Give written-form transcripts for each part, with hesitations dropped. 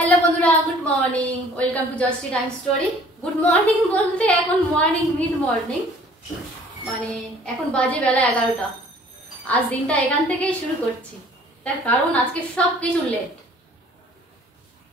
Hello बंधुरा good morning welcome to just time story. Good morning बोलते এখন morning mid morning মানে এখন বাজে বেলা 11টা। আজ দিনটা এখান থেকেই শুরু করছি, তার কারণ আজকে সবকিছু লেট।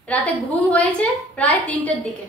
রাতে ঘুম হয়েছে প্রায় 3টের দিকে,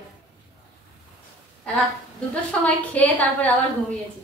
রাত 2টোর সময় খেয়ে তারপরে আবার ঘুমিয়েছি।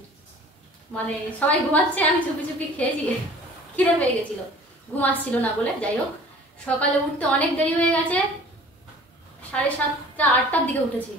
মানে সবাই ঘুমাচ্ছে, আমি চুপি চুপি খেয়েছি, খিদে পেয়ে গেছিল, ঘুম আসছিল না বলে। যাই হোক, সকালে উঠতে অনেক দেরি হয়ে গেছে, 7:30 8টার দিকে উঠেছি।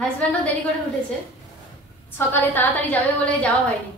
হাজব্যান্ডও দেরি করে উঠেছে, সকালে তাড়াতাড়ি যাবে বলে যাওয়া হয়নি।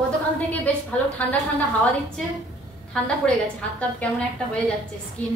গতকাল থেকে বেশ ভালো ঠান্ডা ঠান্ডা হাওয়া দিচ্ছে, ঠান্ডা পড়ে গেছে, হাত কাপ কেমন একটা হয়ে যাচ্ছে, স্কিন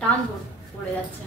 টান পড়ে যাচ্ছে।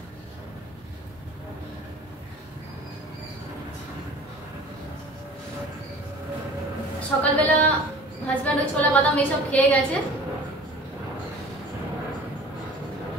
সকালবেলা হাজব্যান্ড ওই ছোলা বাদাম এইসব খেয়ে গেছে।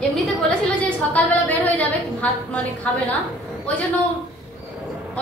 এমনিতে বলেছিল যে সকালবেলা বের হয়ে যাবে, ভাত মানে খাবে না, ওই জন্য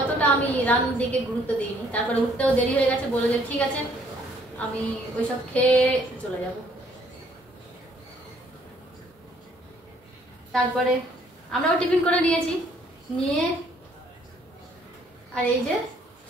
অতটা আমি রান্নার দিকে গুরুত্ব দিইনি। তারপরে উঠতেও দেরি হয়ে গেছে, বলে যে ঠিক আছে আমি ওইসব খেয়ে চলে যাব। তারপরে আমরাও টিফিন করে নিয়েছি, নিয়ে আর এই যে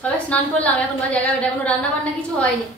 সবাই স্নান করলাম। এখন বাজে 11টা, এখনো রান্না বান্না কিছু হয়নি।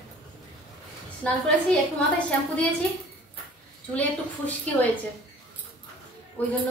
স্নান করেছি, একটু মাথায় শ্যাম্পু দিয়েছি, চুলে একটু খুশকি হয়েছে, ওই জন্য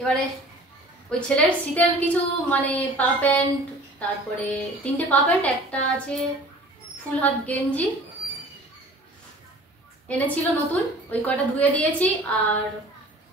এবারে ওই ছেলের শীতের কিছু মানে পা প্যান্ট, তারপরে 3টে পা প্যান্ট, একটা আছে ফুল হাত গেঞ্জি এনেছিল নতুন, ওই কটা ধুয়ে দিয়েছি। আর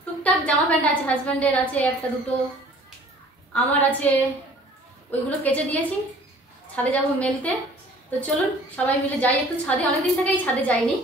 টুকটাক জামা প্যান্ট আছে, হাজব্যান্ডের আছে একটা দুটো, আমার আছে, ওইগুলো কেচে দিয়েছি। ছাদে যাবো মেলতে, তো চলুন সবাই মিলে যাই একটু ছাদে। অনেকদিন থেকেই ছাদে যাইনি,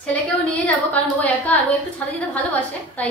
ছেলেকেও নিয়ে যাব, কারণ ও একা আর ও একটু ছাদে যেতে ভালোবাসে, তাই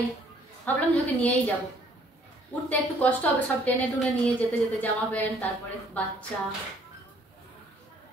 ভাবলাম যে ওকে নিয়েই যাব। উঠতে একটু কষ্ট হবে, সব টেনে টুনে নিয়ে যেতে যেতে, জামা প্যান্ট, তারপরে বাচ্চা।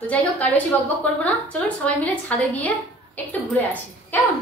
তো যাই হোক, কার বেশি বকবক করবো না, চলুন সবাই মিলে ছাদে গিয়ে একটু ঘুরে আসি, কেমন?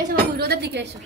এসো বাবু, রোদের দিকে এসো।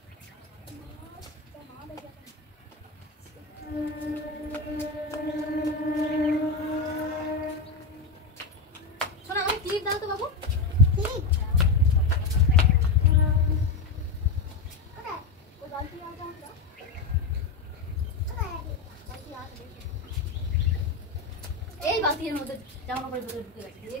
এই বাতির মধ্যে জামা কাপড় ভিতরে ঢুকে গেছে।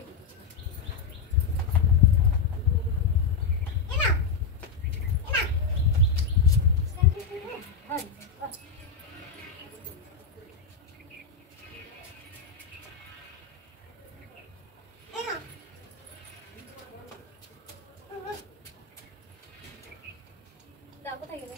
কোথায় গেলে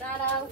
দাঁড়াও,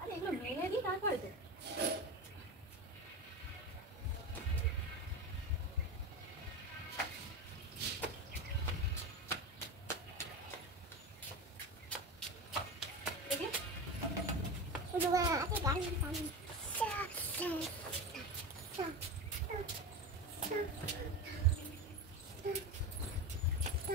আরে এগুলো মেলে দিই তারপরে তো।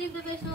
ক্লিপ দেবে এসো।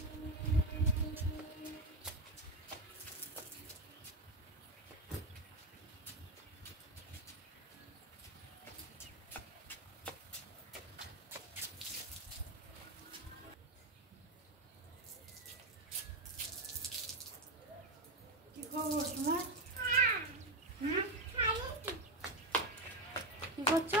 কি করছো?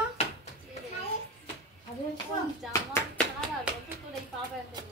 জামা কালার কত করে এই পা প্যান্টের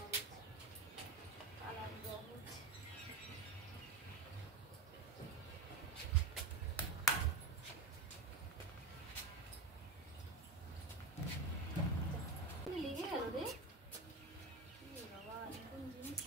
কালার লেগে গেল রে বাবা, নতুন জিনিস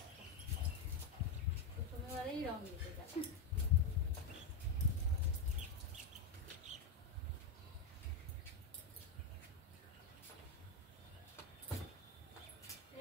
প্রথমবারেই রং দিতে যাচ্ছে।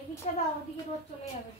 এদিকটা দাও, ওদিকে রোদ চলে যাবে,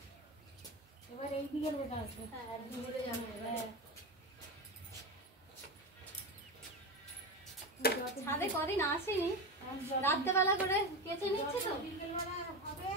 এবার এইদিকে রোদ আসবে। হ্যাঁ, ঘুরে যাবো এবারে। ছাদে কদিন আসেনি, রাত্রেবেলা করে কেচে নিচ্ছে তো। বিকেলবেলা হবে,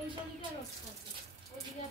এই গলিটা রোদ থাকবে, ওদিকে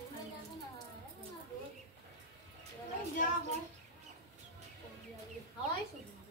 যা হয় হাওয়াই শুকনো।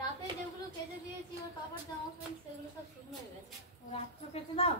রাতে যেগুলো কেচে দিয়েছি ওর পাপার জামা প্যান্ট, সেগুলো সব শুকনো হয়ে গেছে। রাত্রে কেটে দাও,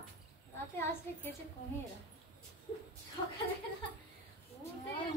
রাতে আসলে কেচে কমিয়ে রাখ। সকালবেলা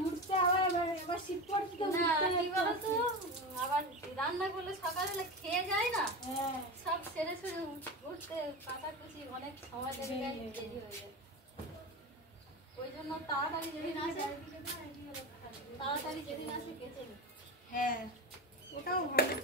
উঠতে আবার এবার শীত পড়ছে তো, না কি বলতো, আবার রান্না করলে সকালবেলা খেয়ে যায় না, হ্যাঁ সব ছেড়ে ছেড়ে উঠতে কাটাকুচি অনেক সময় লেগে যায়, দেরি হয়ে যায়। ওই জন্য তাড়াতাড়ি যেদিন আসে কেচে নি। হ্যাঁ ওটাও ভালো।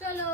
চলো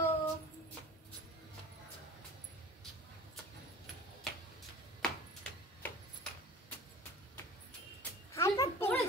পড়ে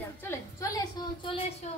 যাও, চলে এসো।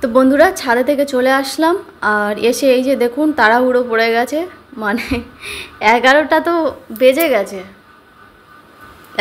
তো বন্ধুরা, ছাদে থেকে চলে আসলাম, আর এসে এই যে দেখুন তাড়াহুড়ো পড়ে গেছে, মানে 11টা তো বেজে গেছে,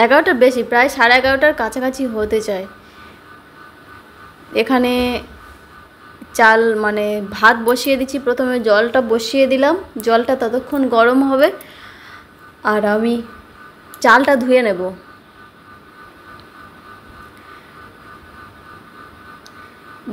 11টার বেশি, প্রায় 11:30টার কাছাকাছি হতে চায়। এখানে চাল মানে ভাত বসিয়ে দিচ্ছি, প্রথমে জলটা বসিয়ে দিলাম, জলটা ততক্ষণ গরম হবে আর আমি চালটা ধুয়ে নেব।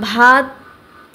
ভাত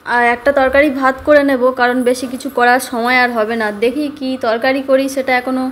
আর একটা তরকারি ভাত করে নেব, কারণ বেশি কিছু করার সময় আর হবে না। দেখি কি তরকারি করি সেটা এখনও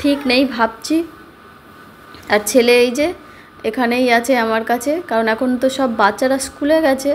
ঠিক নেই, ভাবছি। আর ছেলে এই যে এখানেই আছে আমার কাছে, কারণ এখন তো সব বাচ্চারা স্কুলে গেছে।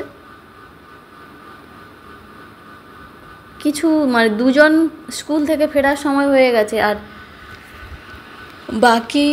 কিছু মানে দুজন স্কুল থেকে ফেরার সময় হয়ে গেছে, আর বাকি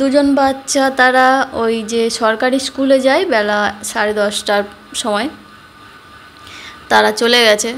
দুজন বাচ্চা তারা ওই যে সরকারি স্কুলে যায় বেলা 10:30টার সময়, তারা চলে গেছে।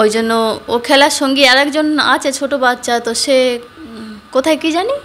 ওই জন্য ও খেলার সঙ্গী আরেকজন আছে ছোট বাচ্চা, তো সে কোথায় কি জানি,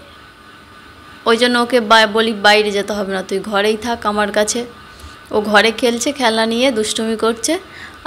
ওই জন্য ওকে বলি বাইরে যেতে হবে না, তুই ঘরেই থাক আমার কাছে। ও ঘরে খেলছে, খেলনা নিয়ে দুষ্টুমি করছে।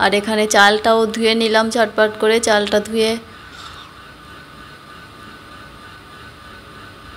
আর এখানে চালটাও ধুয়ে নিলাম, চটপট করে চালটা ধুয়ে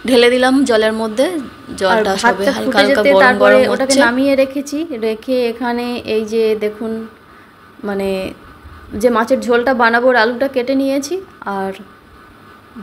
ঢেলে দিলাম জলের মধ্যে, জলটা সবে হালকা হালকা গরম গরম হচ্ছে। ওটাকে নামিয়ে রেখেছি, রেখে এখানে এই যে দেখুন মানে যে মাছের ঝোলটা বানাবো, আলুটা কেটে নিয়েছি, আর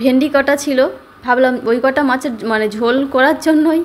ভেন্ডি কটা ছিল, ভাবলাম ওই কটা মাছের মানে ঝোল করার জন্যই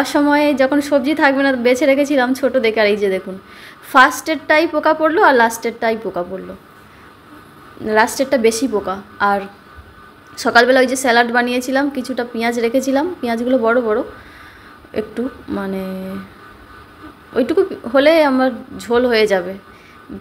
অসময়ে যখন সবজি থাকবে না বেছে রেখেছিলাম ছোটো দেখে। আর এই যে দেখুন ফার্স্টেরটাই পোকা পড়লো আর লাস্টেরটাই পোকা পড়লো, লাস্টেরটা বেশি পোকা। আর সকালবেলা ওই যে স্যালাড বানিয়েছিলাম, কিছুটা পেঁয়াজ রেখেছিলাম, পেঁয়াজগুলো বড় বড় একটু, মানে ওইটুকু হলে আমার ঝোল হয়ে যাবে।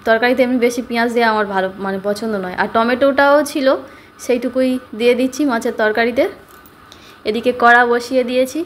তরকারিতে এমনি বেশি পেঁয়াজ দেওয়া আমার ভালো মানে পছন্দ নয়। আর টমেটোটাও ছিল, সেইটুকুই দিয়ে দিচ্ছি মাছের তরকারিতে। এদিকে কড়া বসিয়ে দিয়েছি,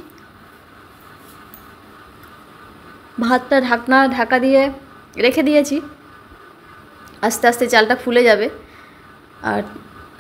ভাতটা ঢাকা দিয়ে রেখে দিয়েছি, আস্তে আস্তে চালটা ফুলে যাবে। আর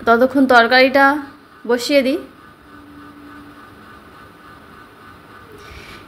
ততক্ষণ তরকারিটা বসিয়ে দিই।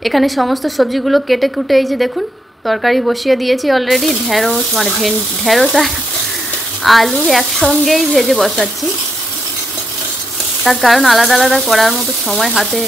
এখানে সমস্ত সবজিগুলো কেটে কুটে এই যে দেখুন তরকারি বসিয়ে দিয়েছি অলরেডি। ঢেঁড়স মানে ঢেঁড়স আলু একসঙ্গেই ভেজে বসাচ্ছি, তার কারণ আলাদা আলাদা করার মতো সময় হাতে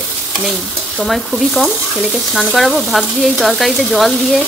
নেই, সময় খুবই কম। ছেলেকে স্নান করাবো, ভাবছি এই তরকারিতে জল দিয়ে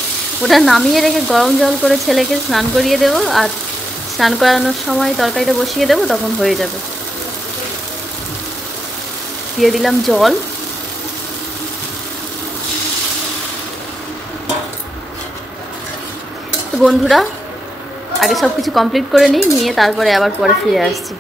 ওটা নামিয়ে রেখে গরম জল করে ছেলেকে স্নান করিয়ে দেবো, আর স্নান করানোর সময় তরকারিটা বসিয়ে দেবো, তখন হয়ে যাবে। দিয়ে দিলাম জল। তো বন্ধুরা, আগে সব কিছু কমপ্লিট করে নিয়ে তারপরে আবার পরে ফিরে আসছি।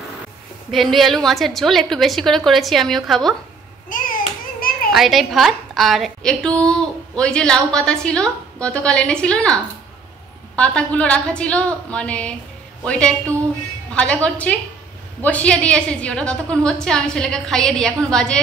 ভেন্ডি আলু মাছের ঝোল একটু বেশি করে করেছি, আমিও খাবো। আর এটাই ভাত। আর একটু ওই যে লাউ পাতা ছিল, গতকাল এনেছিল না, পাতাগুলো রাখা ছিল, মানে ওইটা একটু ভাজা করছি, বসিয়ে দিয়ে এসেছি। ওটা ততক্ষণ হচ্ছে, আমি ছেলেকে খাইয়ে দিই। এখন বাজে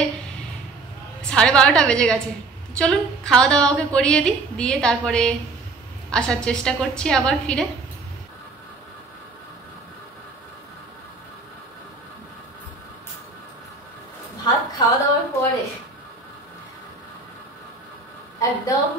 12:30 বেজে গেছে। চলুন খাওয়া দাওয়া ওকে করিয়ে দিই, দিয়ে তারপরে আসার চেষ্টা করছি আবার ফিরে। ভাত খাওয়া দাওয়ার পরে একদম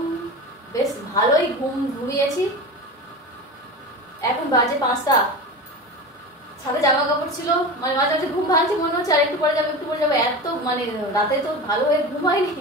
বেশ ভালোই ঘুমিয়েছি। এখন বাজে 5টা। সাথে জামা কাপড় ছিল, মানে মাঝে মাঝে ঘুম ভাঙছে, মনে হচ্ছে আর একটু পরে যাবো একটু পরে যাবো, এত মানে রাতে তো ভালো হয়ে ঘুম হয়নি,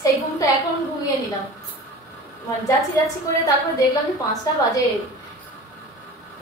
সেই ঘুমটা এখন ঘুমিয়ে নিলাম। মানে যাচ্ছি করে তারপর দেখলাম যে 5টা বাজে।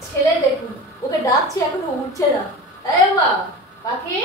ছেলে দেখুন, ওকে ডাকছি এখনো উঠছে না। এই বাবা, পাখি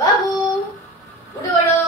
বাবু, উঠে পড়ো।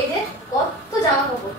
এই যে কত জামা কাপড়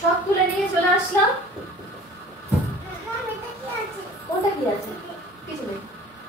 সব তুলে নিয়ে চলে আসলাম। কোনটা কি আছে? কিছু নেই।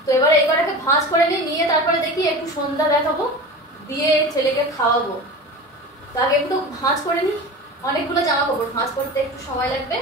তো এবারে এই কটাকে ভাঁজ করে নিয়ে তারপরে দেখি একটু সন্ধ্যা দেখাবো, দিয়ে ছেলেকে খাওয়াবো। তাকে একটু ভাঁজ করে নি, অনেকগুলো জামা কাপড়, ভাঁজ করতে একটু সময় লাগবে।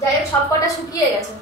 যাই হোক, সব কটা শুকিয়ে গেছে।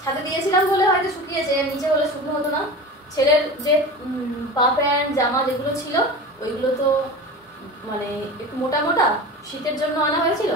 ছাদে দিয়েছিলাম বলে হয়তো শুকিয়েছে, নিচে হলে শুকনো হতো না। ছেলের যে পা প্যান্ট জামা যেগুলো ছিল, ওইগুলো তো মানে একটু মোটা মোটা, শীতের জন্য আনা হয়েছিল।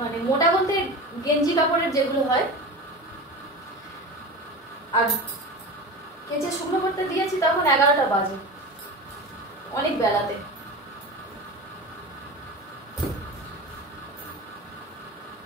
মানে মোটা বলতে গেঞ্জি কাপড়ের যেগুলো হয়। আর কেচে শুকনো করতে দিয়েছি তখন 11টা বাজে, অনেক বেলাতে।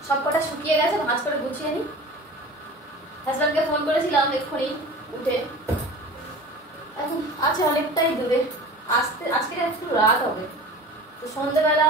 সব কটা শুকিয়ে গেছে, ভাঁজ করে গুছিয়ে নি। হাজব্যান্ডকে ফোন করেছিলাম এক্ষুনি উঠে, এখন আছে অনেকটাই দূরে, আজকে একটু রাত হবে। তো সন্ধ্যেবেলা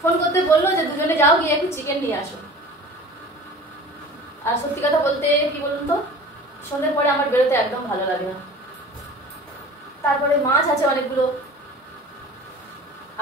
ফোন করতে বললো যে দুজনে যাও, গিয়ে একটু চিকেন নিয়ে আসো। আর সত্যি কথা বলতে কি বলুন তো, সন্ধ্যের পরে আমার বেরোতে একদম ভালো লাগে না। তারপরে মাছ আছে অনেকগুলো,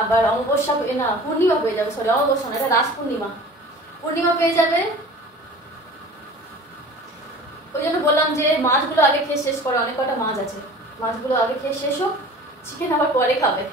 আবার অমাবস্যা না পূর্ণিমা পেয়ে যাবে, সরি অমাবস্যা না, এটা রাস পূর্ণিমা, পূর্ণিমা পেয়ে যাবে। ওই জন্য বললাম যে মাছগুলো আগে খেয়ে শেষ করো, অনেক কটা মাছ আছে, মাছগুলো আগে খেয়ে শেষ হোক, চিকেন আবার পরে খাবে।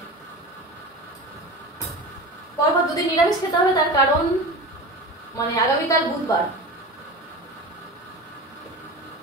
পরপর 2 দিন নিরামিষ খেতে হবে, তার কারণ মানে আগামীকাল বুধবার,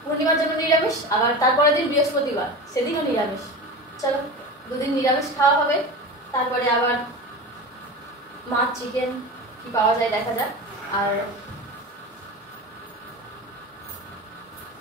পূর্ণিমার জন্য নিরামিষ, আবার তারপরের দিন বৃহস্পতিবার, সেদিনও নিরামিষ। চলো 2 দিন নিরামিষ খাওয়া হবে, তারপরে আবার মাছ চিকেন কি পাওয়া যায় দেখা যাক। আর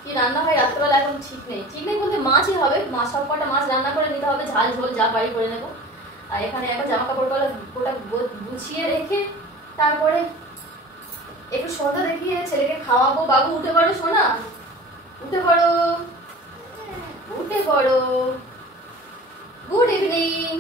কি রান্না হয় রাত্রেবেলা এখন ঠিক নেই বলতে মাছই হবে, মাছ সব কটা মাছ রান্না করে নিতে হবে, ঝাল ঝোল যা পারি করে নেবো। আর এখানে এখন জামা কাপড় গোটা গুছিয়ে রেখে তারপরে একটু সন্ধ্যা দেখিয়ে ছেলেকে খাওয়াবো। বাবু উঠে পড়ো সোনা, উঠে পড়ো, উঠে পড়ো। Good evening.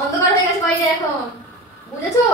অন্ধকার হয়ে গেছে বাইরে এখন, বুঝেছো?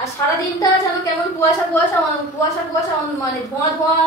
আর সারাদিনটা যেন কেমন কুয়াশা কুয়াশা কুয়াশা কুয়াশা, মানে ধোঁয়া ধোঁয়া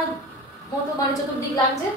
মতো, মানে চতুর্দিক লাগছে।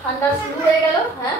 ঠান্ডা শুরু হয়ে গেল। হ্যাঁ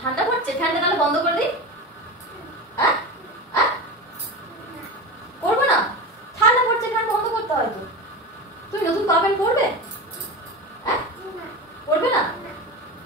ঠান্ডা পড়ছে, ঠান্ডা তাহলে বন্ধ করে দিই। হ্যাঁ করবো না, ঠান্ডা পড়ছে, ফ্যান বন্ধ করতে হয় তো। তুমি নতুন পা প্যান্ট পরবে? হ্যাঁ পরবে না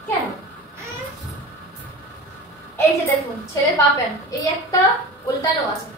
কেন? এই যে দেখুন ছেলের পা প্যান্ট, এই একটা উল্টানো আছে।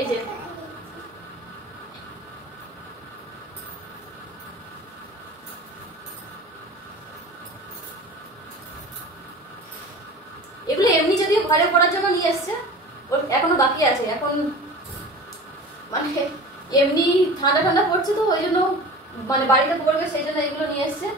এই যে এগুলো এমনি যদিও ঘরে পড়ার জন্য নিয়ে এসছে, ওর এখনো বাকি আছে। এখন মানে এমনি ঠান্ডা ঠান্ডা পড়ছে তো ওই জন্য মানে বাড়িতে পড়বে সেই জন্য এগুলো নিয়ে এসছে।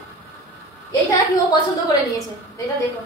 এইটা নাকি ও পছন্দ করে নিয়েছে, এটা দেখুন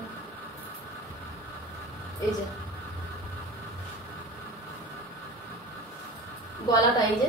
এই যে গলাটা, এই যে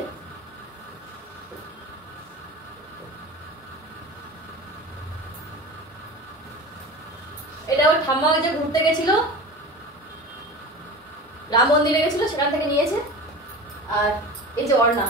এটা ওর ঠাম্মা যে ঘুরতে গেছিল, রাম মন্দিরে গেছিল, সেখান থেকে নিয়েছে। আর এই যে অর্ণা,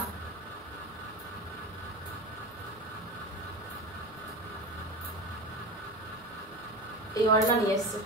এই অর্ণা নিয়ে এসছে।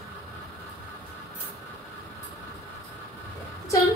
চলুন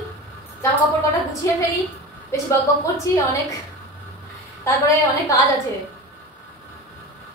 জামা কাপড় কটা গুছিয়ে ফেলি, বেশি বক বক করছি অনেক, তারপরে অনেক কাজ আছে।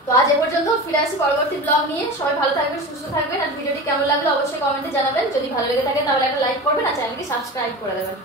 তো আজ এ পর্যন্ত, ফিরে আসি পরবর্তী ব্লগ নিয়ে। সবাই ভালো থাকবেন, সুস্থ থাকবেন। আর ভিডিওটি কেমন লাগলো অবশ্যই কমেন্টে জানাবেন। যদি ভালো লেগে থাকে তাহলে একটা লাইক করবেন আর চ্যানেলকে সাবস্ক্রাইব করে দেবেন।